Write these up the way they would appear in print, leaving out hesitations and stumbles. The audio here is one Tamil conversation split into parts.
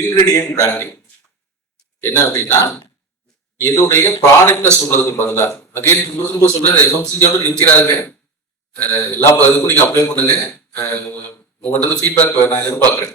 இன்கிரீடியன்ட் பிராண்டிங் என்ன அப்படின்னா, என்னுடைய ப்ராடக்டை சொல்றதுக்கு பதிலாக அகைன் திரும்ப சொல்றது எஃப்எம்சிஜியோட நிற்கிறாங்க. எல்லா இதுக்கும் நீங்க அப்ளை பண்ணுங்க. உங்கள்கிட்ட இருந்து ஃபீட்பேக் நான் எதிர்பார்க்குறேன்.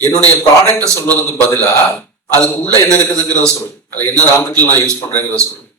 என்னுடைய ப்ராடக்டை சொல்றதுக்கு பதிலாக அதுக்கு உள்ள என்ன இருக்குதுங்கிறத சொல்லுங்க. அது என்ன ரா மெட்டீரியல் நான் யூஸ் பண்றேங்கிறத சொல்லுங்க.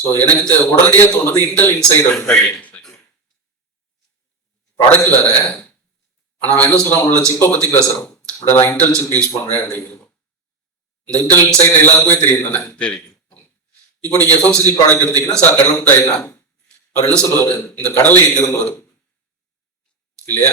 ஸோ எனக்கு உடனடியாக தோணுது இன்டெல் இன்சைட் அப்படின்னு. ப்ராடக்ட் வேற, ஆனால் என்ன சொல்றாங்க, உள்ள சிப்பை பத்தி பேசுறோம். நான் இன்டெல் சிப் யூஸ் பண்றேன் அப்படிங்கிறோம். இந்த இன்டெல் இன்சைட் எல்லாருக்குமே தெரியும் தானே. இப்போ நீங்க எஃப்எம்சிஜி ப்ராடக்ட் எடுத்தீங்கன்னா சார் கடல் மிட்டாய்னா அவர் என்ன சொல்லுவாரு, இந்த கடலை எங்கிருந்து வரும் இல்லையா?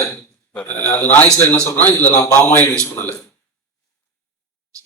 அந்த நாய்ஸ்ல என்ன சொல்றான், இதுல நான் பாமாயில் யூஸ் பண்ணல.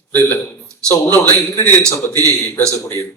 புரியல? ஸோ உள்ள இன்கிரீடியன்ஸை பத்தி பேசக்கூடியது.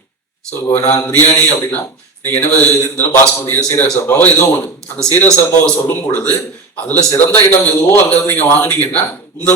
ஸோ நான் பிரியாணி அப்படின்னா நீங்க என்ன இருந்தாலும் பாஸ்மதியோ சீரக சம்பாவோ ஏதோ ஒன்று, அந்த சீரக சம்பாவை சொல்லும் பொழுது அதுல சிறந்த இடம் எதுவோ அங்கிருந்து நீங்க வாங்கினீங்கன்னா இந்த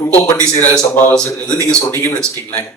குப்பம்பட்டி சீரக சம்பாவை செஞ்சது நீங்க சொன்னீங்கன்னு வச்சுக்கீங்களேன்,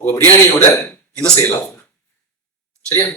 உங்க பிரியாணியோட இது செய்யலாம். சரியா?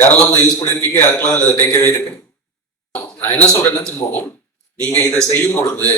யாரெல்லாம் யூஸ் பண்ணிருக்கீங்க, யாருக்கெல்லாம் அதை டேக்கவே இருக்கு. நான் என்ன சொல்றேன்னா, திரும்பவும் நீங்க இதை செய்யும் பொழுது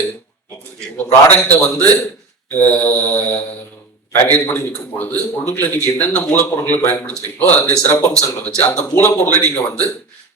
உங்க ப்ராடக்டை வந்து பேக்கேஜ் பண்ணி விற்கும் பொழுது உள்ளுக்குள்ள நீங்க என்னென்ன மூலப்பொருட்களை பயன்படுத்துறீங்களோ அதனுடைய சிறப்பம்சங்களை வச்சு அந்த மூலப்பொருளை நீங்க வந்து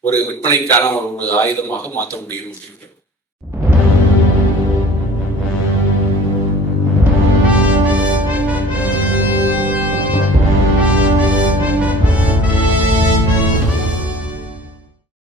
ஒரு விற்பனைக்கான ஒரு ஆயுதமாக மாற்ற முடியும்.